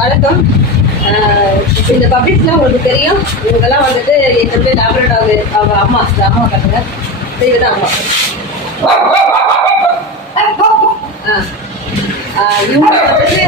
வணக்கம். இந்த பப்ளிக்ஸ்லாம் உங்களுக்கு தெரியும். இவங்கெல்லாம் வந்துட்டு என்னுடைய லேப்ரடார் அவங்க அம்மா கட்டுங்க. இதுதான் அம்மா. இவங்க வந்துட்டு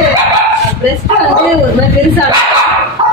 பிரெஸ்ட் வந்து ஒரு மாதிரி பெருசாக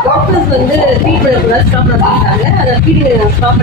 டாக்டர்ஸ் வந்து ஃபீட் பண்ணக்கூடாது, ஸ்டாப் பண்ணிட்டாங்க. அதை ஃபீடிங் ஸ்டாப்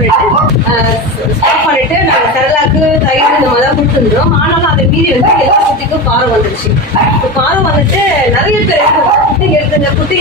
பண்ணிட்டு நாங்கள் செரலாக்கு தயிர் இந்த மாதிரி தான் கொடுத்துருந்தோம். ஆனாலும் அதை மீறி வந்து எல்லா குட்டிக்கும் பாரம் வந்துருச்சு. இப்போ பாரம் வந்துட்டு நிறைய பேர் குட்டிங்க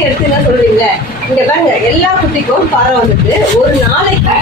எடுத்துங்க சொல்றீங்க. இங்க பாருங்க, எல்லா குட்டிக்கும் பாரம் வந்துட்டு ஒரு நாளைக்கு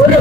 ஒரு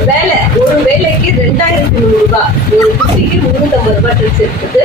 வேலைக்கு 2100 ரூபாய், ஒரு குட்டிக்கு 350 ரூபாய் ட்ரிப்ஸ் எடுத்துட்டு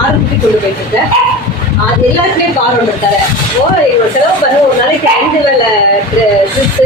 6 குட்டி கொண்டு போயிட்டு இருக்கேன். அது எல்லாத்துலயும் பாரம் இருக்காரு. இவங்க செலவு பண்ண ஒரு நாளைக்கு 5 வேலை ட்ரிப்ஸ்.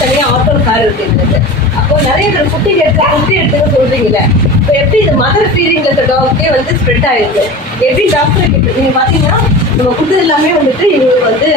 தனியா ஆட்டோ கார் இருக்கு எங்களுக்கு. அப்போ நிறைய பேர் குட்டி எடுத்துக்க சொல்றீங்களே. இப்போ எப்படி இந்த மதர் ஃபீடிங் டாக்கே வந்து ஸ்ப்ரெட் ஆயிருக்கு? எப்படி டாக்டர் கிட்ட நீங்க பாத்தீங்கன்னா நம்ம குட்டி எல்லாமே வந்துட்டு இவங்களுக்கு வந்து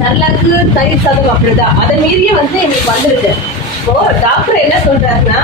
சரலாக்கு தயிர் சாதம் அப்படிதான். அதை மீறியே வந்து எங்களுக்கு வந்துருக்கு. இப்போ டாக்டர் என்ன சொல்றாருன்னா,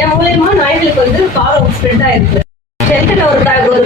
என் மூலயமா நாய்களுக்கு வந்து பாரம் ஸ்ப்ரெட் ஆயிருக்கு. சென்டர்ல ஒரு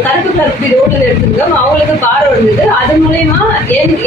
கருப்பு ரோட்ல எடுத்துருக்கோம், அவங்களுக்கு பாரம் இருந்தது. அது மூலயமா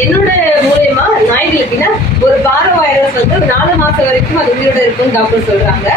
என்னோட மூலயமா நாய்களுக்குன்னா ஒரு பாரோ வைரஸ் வந்து 4 மாசம் வரைக்கும் அது உயிரோட இருக்குன்னு டாக்டர் சொல்றாங்க.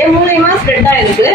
என் மூலயமா ஸ்ப்ரெட் ஆயிருக்கு.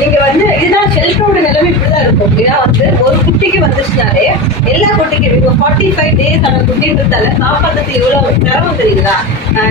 நீங்க வந்து இதுதான் ஷெல்டரோட நிலைமை இப்படிதான் இருக்கும். ஏன்னா வந்து ஒரு குட்டிக்கு வந்துச்சுனாலே எல்லா குட்டிக்கும் இப்போ 45 days அந்த குட்டின்றதால காப்பாற்றுறது எவ்வளவு சிரமம் தெரியுங்களா?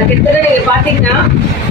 கிட்டத்தட்ட நீங்க பாத்தீங்கன்னா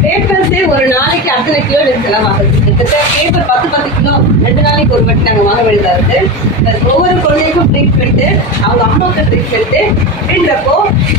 பேப்பர்ஸே ஒரு நாளைக்கு அத்தனை கிலோ செலவாகுது. கிட்டத்தட்ட பேப்பர் 10 கிலோ 2 நாளைக்கு ஒரு வாட்டி நாங்க வாங்க வேண்டியதா இருக்கு. ஒவ்வொரு குழந்தைக்கும் ட்ரீட்மெண்ட், அவங்க அம்மாவுக்கு ட்ரீட்மெண்ட் அப்படின்றப்போ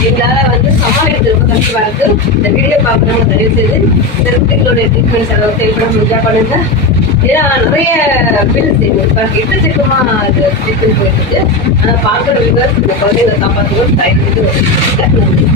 எங்களால வந்து சமாளிக்கிறது ரொம்ப கஷ்டமா இருக்கு. இந்த வீடியோ பார்க்கறவங்க தயவு செய்து இந்த குட்டிகளோட ட்ரீட்மெண்ட் செலவு செயல்பட முடிஞ்சா பண்ணுங்க. ஏன்னா நிறைய பில்ஸ் எக்கச்சக்கமா அது ட்ரீட்மெண்ட் போயிட்டு இருக்கு. ஆனா பார்க்குற விவர்ஸ் இந்த குழந்தைகளை காப்பாற்றுவோம் தயவு செய்து.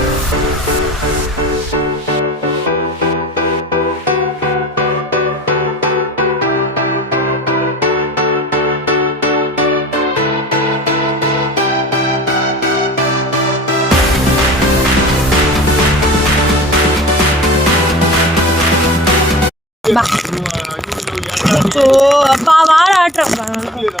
அப்பா வாழாட்டம் அப்படியே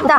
இந்தா இந்தா.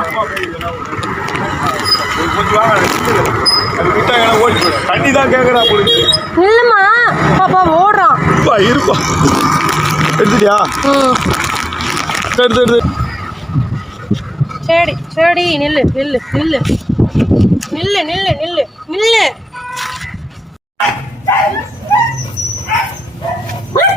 தண்ணி தான் கேட்கறா போடுது. இல்லைம்மா பாப்பா ஓடுறான். இருப்பா எடுத்துட்டியா? எடுத்து சரி சரி நில்லு நில்லு நில்லு நில்லு நில்லு நில்லு நில்லு.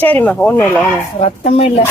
சரிம்மா ஒன்றும் இல்லை ரத்தமே இல்லை.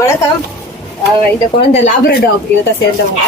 வணக்கம். இந்த குழந்தை லாப்ரடார் இனத்தை சேர்ந்தவங்க.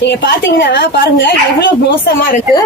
நீங்க பாத்தீங்கன்னா பாருங்க எவ்வளவு மோசமா இருக்கு.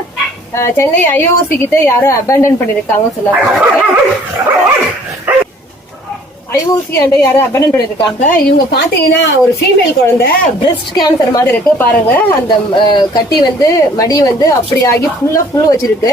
சென்னை ஐஓசி கிட்ட யாரும் அபேண்டன் பண்ணிருக்காங்க சொல்லுவாங்க. ஐஓசி அண்ட் யாரும் அபேண்டன் பண்ணிருக்காங்க. இவங்க பாத்தீங்கன்னா ஒரு ஃபீமேல் குழந்தை பிரஸ்ட் கேன்சர் மாதிரி இருக்கு பாருங்க. அந்த கட்டி வந்து மடி வந்து அப்படி ஆகி ஃபுல்லா புழு வச்சிருக்கு.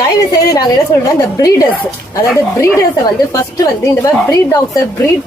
தயவு செய்து நாங்க என்ன சொல்றோம், இந்த பிரீடர்ஸ் அதாவது பிரீடர்ஸை வந்து ஃபர்ஸ்ட் வந்து இந்த மாதிரி பிரீட் டாக்ஸை பிரீட்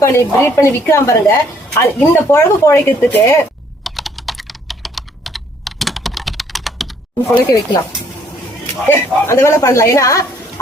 பண்ணி விக்கிறான் பாருங்க. இந்த பொழப்பு குழைக்கிறதுக்கு குழைக்க வைக்கலாம், அந்த வேலை பண்ணலாம். ஏன்னா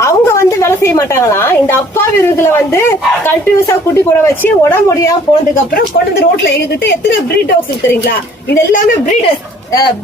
அவங்க வந்து வேலை செய்ய மாட்டாங்களாம். இந்த அப்பா வீரர்களை வந்து கண்டினியூஸா குட்டி போட வச்சு உடம்பு முடியாம போனதுக்கு அப்புறம் கொண்டு ரோட்ல எங்ககிட்ட எத்தனை பிரீட் டாக்ஸ் தெரியுங்களா? இது எல்லாமே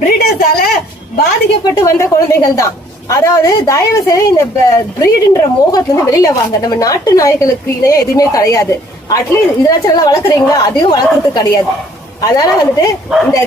பிரீடர்ஸால பாதிக்கப்பட்டு வந்த குழந்தைகள் தான். அதாவது தயவு செய்து இந்த பிரீடுன்ற மோகத்துல இருந்து வெளியில வாங்க. நம்ம நாட்டு நாய்களுக்கு இணைய எதுவுமே கிடையாது. அட்லீஸ்ட் இதாச்சும் நல்லா வளர்க்குறீங்களா, அதையும் வளர்க்கறது கிடையாது. அதனால வந்துட்டு இந்த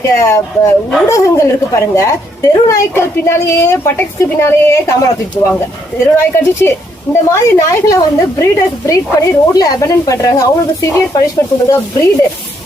ஊடகங்கள் இருக்கு பாருங்க, தெருநாய்க்கள் பின்னாலேயே பட்டெக்ஸ்க்கு பின்னாலேயே கேமரா தூக்கிடுவாங்க. தெருநாய் கடிச்சு இந்த மாதிரி நாய்களை வந்து பிரீடர்ஸ் பிரீட் பண்ணி ரோட்ல அபேண்டன் பண்றாங்க. அவங்களுக்கு சிவியர் பனிஷ்மெண்ட் கொடுங்க.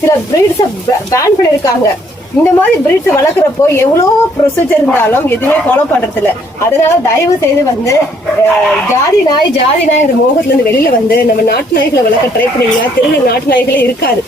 சில பிரீட்ஸை பேன் பண்ணிருக்காங்க. இந்த மாதிரி பிரீட்ஸ் வளர்க்குறப்போ எவ்வளவு ப்ரொசீஜர் இருந்தாலும் எதுவுமே ஃபாலோ பண்றது இல்ல. அதனால தயவு செய்து வந்து ஜாதி நாய் மோகத்துல இருந்து வெளியில வந்து நம்ம நாட்டு நாய்களை வளர்க்க ட்ரை பண்ணீங்கன்னா தெருவில் நாட்டு நாய்களே இருக்காது.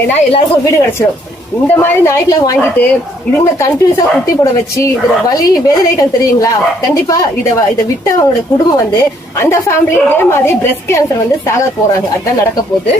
ஏன்னா எல்லாருக்கும் வீடு கிடைச்சிடும். இந்த மாதிரி நாய்களை வாங்கிட்டு இதுங்க கன்ஃபியூஸா குட்டி போட வச்சு இதுல வலி வேதனைகள் தெரியுங்களா? கண்டிப்பா இதை விட்டு அவங்களோட குடும்பம் வந்து அந்த ஃபேமிலி இதே மாதிரி பிரஸ்ட் கேன்சர் வந்து சாக போறாங்க. அதுதான் நடக்க போகுது.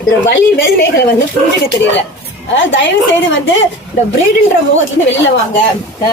இதுல வலி வேதனைகளை வந்து புரிஞ்சுக்க தெரியல. அதாவது தயவு செய்து வந்து இந்த பிரீடுன்ற முகத்துல இருந்து வெளியில வாங்க.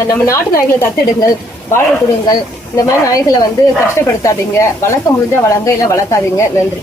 நம்ம நாட்டு நாய்களை தத்தெடுங்கள், வாழ்வு கொடுங்கள். இந்த மாதிரி நாய்களை வந்து கஷ்டப்படுத்தாதீங்க. வளர்க்க முடிஞ்சா வளங்க, இல்ல வளர்க்காதீங்க. நன்றி.